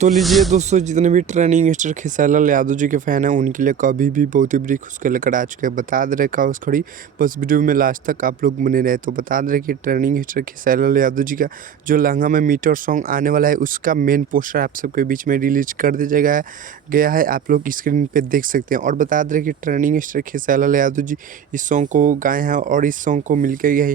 तो लीजिए दोस्तों, जितने भी ट्रेनिंग स्टार खेसारी लाल यादव जी के फ़ैन हैं उनके लिए कभी भी बहुत ही बड़ी खुशखबरी लेकर आ चुके हैं। बता दे रहे खास खड़ी, बस वीडियो में लास्ट तक आप लोग बने रहे। तो बता दे रहे कि ट्रेनिंग स्टार खेसारी लाल यादव जी का जो लहंगा में मीटर सॉन्ग आने वाला है उसका मेन पोस्टर आप सबके बीच में रिलीज कर दिया गया है। आप लोग स्क्रीन पर देख सकते हैं। और बता दे रहे कि ट्रेनिंग स्टार खेसारी लाल यादव जी इस सॉन्ग को गाए हैं और इस सॉन्ग को मिलकर यही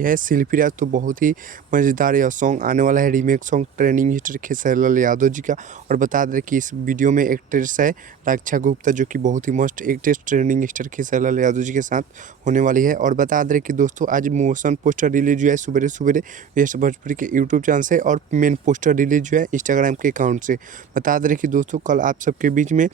है शिल्पी राज। तो बहुत ही मज़ेदार यह सॉन्ग आने वाला है, remake song trending star Khesari Lal Yadav ji का। और बता दें कि इस वीडियो में एक्ट्रेस है रक्षा गुप्ता, जो कि बहुत ही मस्त actress training star Khesari Lal Yadav जी के साथ होने वाली है। और बता दें कि दोस्तों आज मोशन पोस्टर रिलीज हुआ है सुबह सुबह यश भोजपुरी के यूट्यूब चैनल से, और मेन पोस्टर रिलीज हुआ है इंस्टाग्राम के अकाउंट से। बता दें कि दोस्तों कल आप सबके बीच में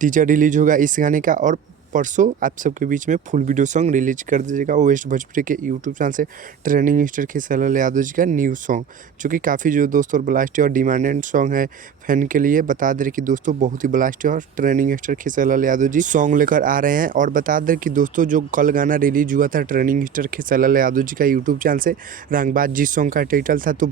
टीजर रिलीज होगा इस गाने का, और परसों आप सबके बीच में फुल वीडियो सॉन्ग रिलीज कर दीजिएगा वेस्ट भोजपुरी के यूट्यूब चैनल से ट्रेनिंग स्टार खेसारी लाल यादव जी का न्यू सॉन्ग, जो कि काफ़ी जो दोस्तों ब्लास्टी और डिमांडेड सॉन्ग है फैन के लिए। बता दें कि दोस्तों बहुत ही ब्लास्टी और ट्रेनिंग स्टार खेसारी लाल यादव जी सॉन्ग लेकर आ रहे हैं। और बता दें कि दोस्तों जो कल गाना रिलीज हुआ था ट्रेनिंग स्टार खेसारी लाल यादव जी का यूट्यूब चैनल से, रंगबाज जिस सॉन्ग का टाइटल था, तो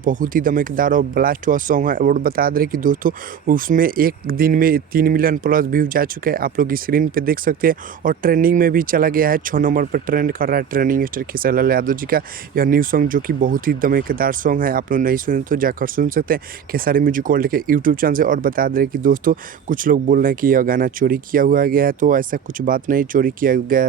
बहुत ही धमाकेदार और ब्लास्ट हुआ सॉन्ग है। और बता दें कि दोस्तों उसमें एक दिन में 3 मिलियन प्लस व्यूज जा चुके हैं, आप लोग स्क्रीन पे देख सकते हैं। और ट्रेंडिंग में भी चला गया है, 6 नंबर पर ट्रेंड कर रहा है ट्रेनिंग स्टार खेसारी लाल यादव जी का यह न्यू सॉन्ग, जो कि बहुत ही धमाकेदार सॉन्ग है। आप लोग नहीं सुने तो जाकर सुन सकते हैं खेसारी म्यूजिक वर्ल्ड के यूट्यूब चैनल से। और बता दें कि दोस्तों कुछ लोग बोल रहे हैं कि यह गाना चोरी किया हुआ गया है, तो ऐसा कुछ बात नहीं, चोरी किया गया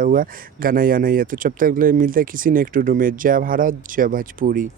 हुआ गाना यह नहीं है। तो जब तक मिलते हैं किसी नेक्स्ट वीडियो में, जय भारत जय भोजपुरी।